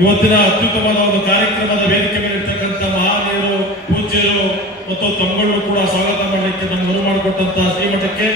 ಇವತ್ತಿನ ಅತ್ಯುತ್ತಮವಾದ ಒಂದು ಕಾರ್ಯಕ್ರಮದ ವೇದಿಕೆ ಮೇಲೆ ಇರ್ತಕ್ಕಂಥ ಮಹಾನೀಯರು, ಪೂಜ್ಯರು ಮತ್ತು ತಮ್ಮಗಳನ್ನು ಕೂಡ ಸ್ವಾಗತ ಮಾಡಲಿಕ್ಕೆ ನಮ್ಗೆ ಅನುವು ಮಾಡಿಕೊಟ್ಟಂತ ಶ್ರೀಮಠಕ್ಕೆ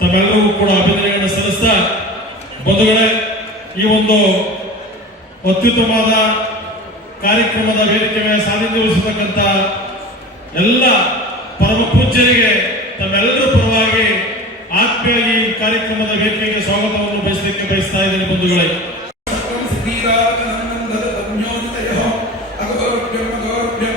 ತಮ್ಮೆಲ್ಲರಿಗೂ ಕೂಡ ಅಭಿನಂದನೆಗಳನ್ನು ಸಲ್ಲಿಸ್ತಾ, ಬಂಧುಗಳೇ, ಈ ಒಂದು ಅತ್ಯುತ್ತಮವಾದ ಕಾರ್ಯಕ್ರಮದ ವೇದಿಕೆ ಮೇಲೆ ಸಾನ್ನಿಧ್ಯ ವಹಿಸತಕ್ಕಂಥ ಎಲ್ಲ ಪರಮ ಪೂಜ್ಯರಿಗೆ ತಮ್ಮೆಲ್ಲರ ಪರವಾಗಿ ಆತ್ಮೀಯವಾಗಿ ಕಾರ್ಯಕ್ರಮದ ವೇದಿಕೆಗೆ ಸ್ವಾಗತವನ್ನು ಬಯಸ್ತಾ ಇದ್ದೇನೆ ಬಂಧುಗಳೇ.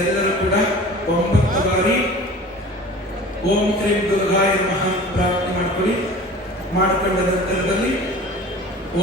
ಎಲ್ಲರೂ ಕೂಡ 9 ಬಾರಿ ಓಂ ಕ್ರೀಂ ದುರ್ಗಾಯ ನಮಃ ಪ್ರಾರ್ಥನೆ ಮಾಡಿಕೊಳ್ಳಿ. ಮಾಡಿಕೊಂಡ ನಂತರದಲ್ಲಿ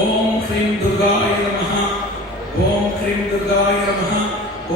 ಓಂ ಕ್ರೀಂ ದುರ್ಗಾಯ ನಮಃ, ಓಂ ಕ್ರೀಂ ದುರ್ಗಾಯ ನಮಃ,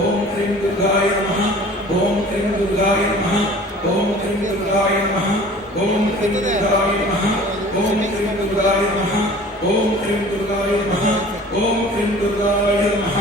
ಓಂ ಕ್ರೀಂ ದುರ್ಗಾಯ ನಮಃ, ಓಂ ಕ್ರೀಂ ದುರ್ಗಾಯ ನಮಃ, ಓಂ ಕ್ರೀಂ ದುರ್ಗಾಯ ನಮಃ, ಓಂ ಕ್ರೀಂ ದುರ್ಗಾಯ ನಮಃ, ಓಂ ಕ್ರೀಂ ದುರ್ಗಾಯ ನಮಃ, ಓಂ ಕ್ರೀಂ ದುರ್ಗಾಯ ನಮಃ, ಓಂ ಕ್ರೀಂ ದುರ್ಗಾಯ ನಮಃ.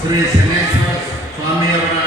ಶ್ರೀ ಶನೇಶ್ವರ ಸ್ವಾಮಿಯವರ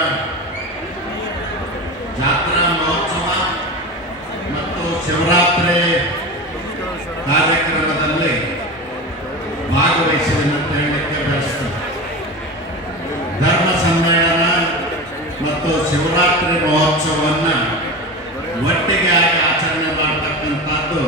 ಜಾತ್ರಾ ಮಹೋತ್ಸವ ಮತ್ತು ಶಿವರಾತ್ರಿ ಕಾರ್ಯಕ್ರಮದಲ್ಲಿ ಭಾಗವಹಿಸುವಂತೆ ಹೇಳಲಿಕ್ಕೆ ಬಯಸ್ತೇನೆ. ಧರ್ಮ ಸಮ್ಮೇಳನ ಮತ್ತು ಶಿವರಾತ್ರಿ ಮಹೋತ್ಸವವನ್ನು ಒಟ್ಟಿಗೆ ಆಗಿ ಆಚರಣೆ ಮಾಡತಕ್ಕಂಥದ್ದು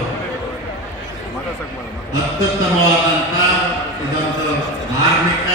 ಅತ್ಯುತ್ತಮವಾದಂಥ ಇದೊಂದು ಧಾರ್ಮಿಕ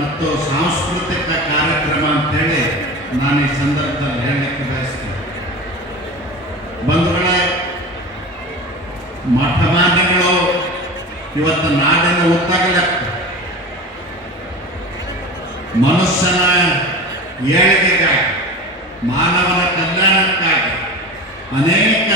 ಮತ್ತು ಸಾಂಸ್ಕೃತಿಕ ಕಾರ್ಯಕ್ರಮ ಅಂತೇಳಿ ನಾನು ಈ ಸಂದರ್ಭದಲ್ಲಿ ಹೇಳಲಿಕ್ಕೆ ಬಯಸ್ತೇನೆ. ಬಂಧುಗಳೇ, ಮಠಮಾನ್ಯಗಳು ಇವತ್ತು ನಾಡಿನ ಉತ್ತಗಲಕ್ಕೆ ಮನುಷ್ಯನ ಏಳಿಗೆಗಾಗಿ, ಮಾನವನ ಕಲ್ಯಾಣಕ್ಕಾಗಿ ಅನೇಕ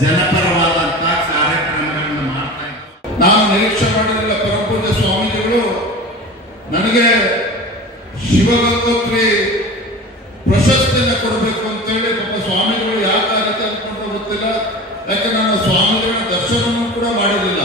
ಜನಪರವಾದಂಥ ಕಾರ್ಯಕ್ರಮಗಳನ್ನು ಮಾಡ್ತಾ ಇದ್ದಾರೆ. ನಾನು ನಿರೀಕ್ಷೆ ಮಾಡಿರಲಿಲ್ಲ, ಪರಮಪೂಜ್ಯ ಸ್ವಾಮೀಜಿಗಳು ನನಗೆ ಶಿವಗಂಗೋತ್ರಿ ಪ್ರಶಸ್ತಿಯನ್ನು ಕೊಡಬೇಕು ಅಂತೇಳಿ. ಪಾಪ ಸ್ವಾಮಿಗಳು ಯಾಕೆ ಆ ರೀತಿ ಅಂದ್ಕೊಂಡು ಗೊತ್ತಿಲ್ಲ, ಯಾಕೆ ನಾನು ಸ್ವಾಮಿಗಳ ದರ್ಶನವೂ ಕೂಡ ಮಾಡಿರಲಿಲ್ಲ,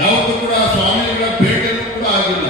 ಯಾವತ್ತೂ ಕೂಡ ಸ್ವಾಮಿಗಳ ಭೇಟಿಯೂ ಕೂಡ ಆಗಿಲ್ಲ.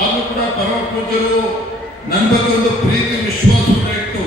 ಆದರೂ ಕೂಡ ಪರಮ ಪೂಜ್ಯರು ನನ್ನ ಬಗ್ಗೆ ಒಂದು ಪ್ರೀತಿ ವಿಶ್ವಾಸವನ್ನು ಇಟ್ಟು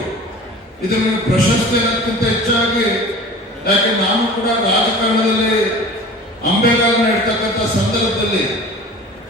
ಇದನ್ನು ಪ್ರಶಸ್ತಿ ಅನ್ನೋದಕ್ಕಿಂತ ಹೆಚ್ಚಾಗಿ, ಯಾಕೆ ನಾನು ಕೂಡ ರಾಜಕಾರಣದಲ್ಲಿ ಅಂಬೆಗಾಲನ್ನ ಇಡ್ತಕ್ಕಂಥ ಸಂದರ್ಭದಲ್ಲಿ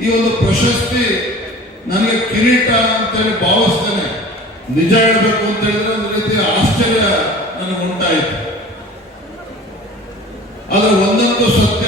ಈ ಒಂದು ಪ್ರಶಸ್ತಿ ನನಗೆ ಕಿರೀಟ ಅಂತೇಳಿ ಭಾವಿಸ್ತೇನೆ. ನಿಜ ಹೇಳಬೇಕು ಅಂತ ಹೇಳಿದ್ರೆ ಒಂದು ರೀತಿಯ ಆಶ್ಚರ್ಯ ನನಗೆ ಉಂಟಾಯಿತು. ಆದರೆ ಒಂದೊಂದು ಸತ್ಯ,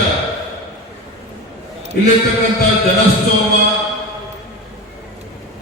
ಇಲ್ಲಿರ್ತಕ್ಕಂಥ ಜನಸ್ತೋಮ,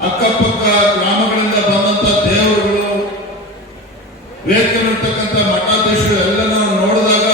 ಅಕ್ಕಪಕ್ಕ ಗ್ರಾಮಗಳಿಂದ ಬಂದಂತ ದೇವರುಗಳು, ವೇದಿಕೆಯಲ್ಲಿರ್ತಕ್ಕಂಥ ಮಠಾಧೀಶರು ಎಲ್ಲ ನಾವು ನೋಡಿದಾಗ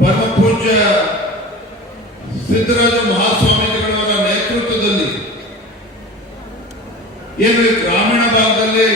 ಪರಮ ಪೂಜ್ಯ ಸಿದ್ದರಾಜ ಮಹಾಸ್ವಾಮೀಜಿಗಳವರ ನೇತೃತ್ವದಲ್ಲಿ ಏನು ಗ್ರಾಮೀಣ ಭಾಗದಲ್ಲಿ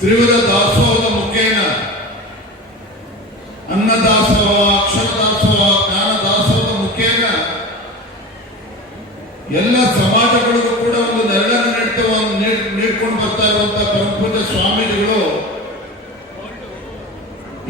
ತ್ರಿವಿಧ ದಾಸೋಹದ ಮುಖೇನ ಅನ್ನದಾಸೋಹ, ಅಕ್ಷರ ದಾಸೋಹ, ಜ್ಞಾನ ದಾಸೋಹದ ಮುಖೇನ ಎಲ್ಲ ಸಮಾಜಗಳಿಗೂ ಕೂಡ ಒಂದು ನೆರಳನ್ನು ನೀಡ್ಕೊಂಡು ಬರ್ತಾ ಇರುವಂತಹ ಪರಮಪೂಜ್ಯ ಸ್ವಾಮೀಜಿಗಳು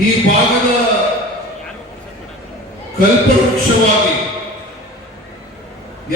ಈ ಭಾಗದ ಕಲ್ಪವೃಕ್ಷವಾಗಿ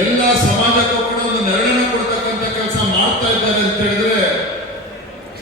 ಎಲ್ಲ ಸಮಾಜಕ್ಕೂ ಕೂಡ ಒಂದು ನೆರಳನ್ನು ಕೊಡ್ತಕ್ಕಂಥ ಕೆಲಸ ಮಾಡ್ತಾ ಇದ್ದಾರೆ ಅಂತ ಹೇಳಿದ್ರೆ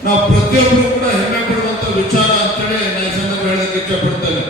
ನಾವು ಪ್ರತಿಯೊಬ್ಬರು ಕೂಡ ಹೆಮ್ಮೆ ಪಡುವಂತ ವಿಚಾರ ಅಂತೇಳಿ ನಾನು ಸಂದರ್ಭ ಹೇಳಕ್ಕೆ ಇಷ್ಟಪಡ್ತೇನೆ.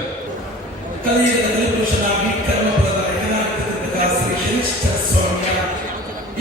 ಶ್ರೀ ಶನಿಷ್ಠ ಸ್ವಾಮಿಯ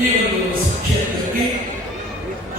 ಈ ಒಂದು ಕ್ಷೇತ್ರಕ್ಕೆ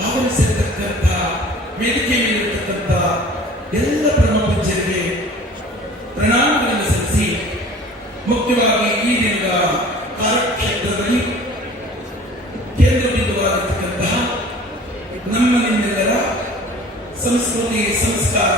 ಆಗಮಿಸಿರ್ತಕ್ಕಂಥ, ವೇದಿಕೆ ಮೇಲಿರ್ತಕ್ಕಂಥ ಎಲ್ಲ ಪರಮ ಪೂಜ್ಯರಿಗೆ ಪ್ರಣಾಮಗಳನ್ನು ಸಲ್ಲಿಸಿ, ಮುಖ್ಯವಾಗಿ ಈ ದಿನದ ಕಾರ್ಯಕ್ಷೇತ್ರದಲ್ಲಿ ಕೇಂದ್ರ ಬಿಂದುವಾಗಿರ್ತಕ್ಕಂತಹ ನಮ್ಮ ನಿಮ್ಮೆಲ್ಲರ ಸಂಸ್ಕೃತಿ, ಸಂಸ್ಕಾರ,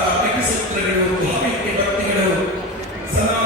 ಸೂತ್ರಗಳು, ಭಾವೈಕ್ಯ ಭಕ್ತಿಗಳು, ಸನಾ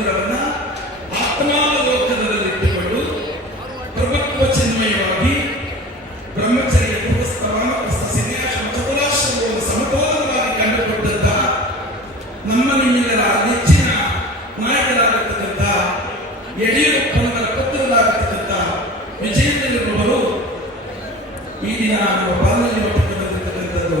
ಈ ದಿನ ನಮ್ಮ ಬಾಲ್ಯದಲ್ಲಿ ಬಂದಿರತಕ್ಕಂಥದ್ದು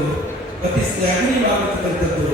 ಅತಿ ಶ್ಲಾಘನೀಯವಾಗಿರ್ತಕ್ಕಂಥದ್ದು.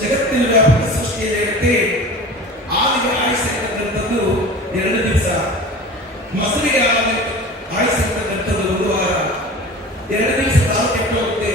ಜಗತ್ತಿನ ವ್ಯಾಪಕ ಸೃಷ್ಟಿಯಲ್ಲಿ ಆದಿಗೆ ಆಯ್ಸಿರ್ತಕ್ಕಂಥದ್ದು 2 ದಿವಸ, ಮೊಸರಿಗೆ ಆಯ್ಸಿರ್ತಕ್ಕಂಥದ್ದು 1 ವಾರ. 2 ದಿವಸ ಹಾಲು ಕೆಟ್ಟು ಹೋಗುತ್ತೆ,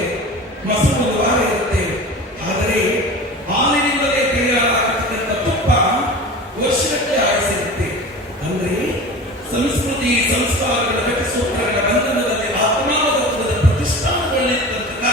ಮೊಸರು 1 ವಾರ ಇರುತ್ತೆ. ಆದರೆ ಹಾಲಿನಿಂದಲೇ ತಯಾರಾಗತಕ್ಕಂಥ ತುಪ್ಪ ವರ್ಷಕ್ಕೆ ಆಯ್ಸಿರುತ್ತೆ. ಅಂದ್ರೆ ಸಂಸ್ಕೃತಿ ಸಂಸ್ಕಾರಗಳ ಘಟಸೂತ್ರಗಳ ಬಂಧನದಲ್ಲಿ ಆತ್ಮಾವತತ್ವದ ಪ್ರತಿಷ್ಠಾನಗಳಲ್ಲಿರ್ತಕ್ಕಂಥ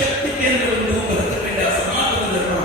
ಶಕ್ತಿ ಕೇಂದ್ರವನ್ನು ಹೊರತುಕೊಂಡ ಸನಾತನ ಧರ್ಮ.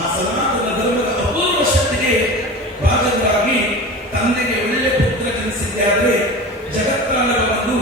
ಆ ಸನಾತನ ಧರ್ಮದ ಅಪೂರ್ವ ಶಕ್ತಿಗೆ ಭಾಜನರಾಗಿ ತಂದೆಗೆ ಒಳ್ಳೆ ಪುತ್ರ ಜನಿಸಿದ್ದಾದ್ರೆ ಜಗತ್ತಾನವನ್ನು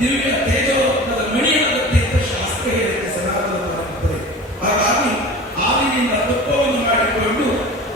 ದಿವ್ಯ ತೇಜೋತ್ಮದ ಮಣಿಯಾಗುತ್ತೆ ಅಂತ ಶಾಸ್ತ್ರ ಹೇಳಿದೆ ಸನಾತನ ಪರಂಪರೆ. ಹಾಗಾಗಿ ಹಾಲಿನಿಂದ ತುಪ್ಪವನ್ನು ಮಾಡಿಕೊಂಡು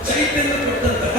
ಚೈತನ್ಯ ಕೊಟ್ಟಂತಹ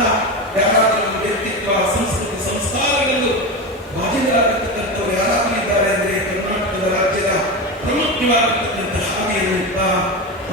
ಯಾರಾದರೂ ವ್ಯಕ್ತಿತ್ವ ಸಂಸ್ಕೃತಿ ಸಂಸ್ಕಾರಗಳು ಭಾಜನರಾಗಿರ್ತಕ್ಕಂಥವ್ರು ಯಾರಾದರೂ ಇದ್ದಾರೆ ಅಂದರೆ ಕರ್ನಾಟಕದ ರಾಜ್ಯದ ಪ್ರಮುಖವಾಗಿರ್ತಕ್ಕಂಥ ಹಾದಿಯನ್ನು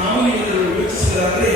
ನಾವು ಎಲ್ಲರೂ ಯೋಚಿಸಿದಾದ್ರೆ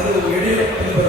ಅದು ಯಡಿಯೂರಪ್ಪನವರ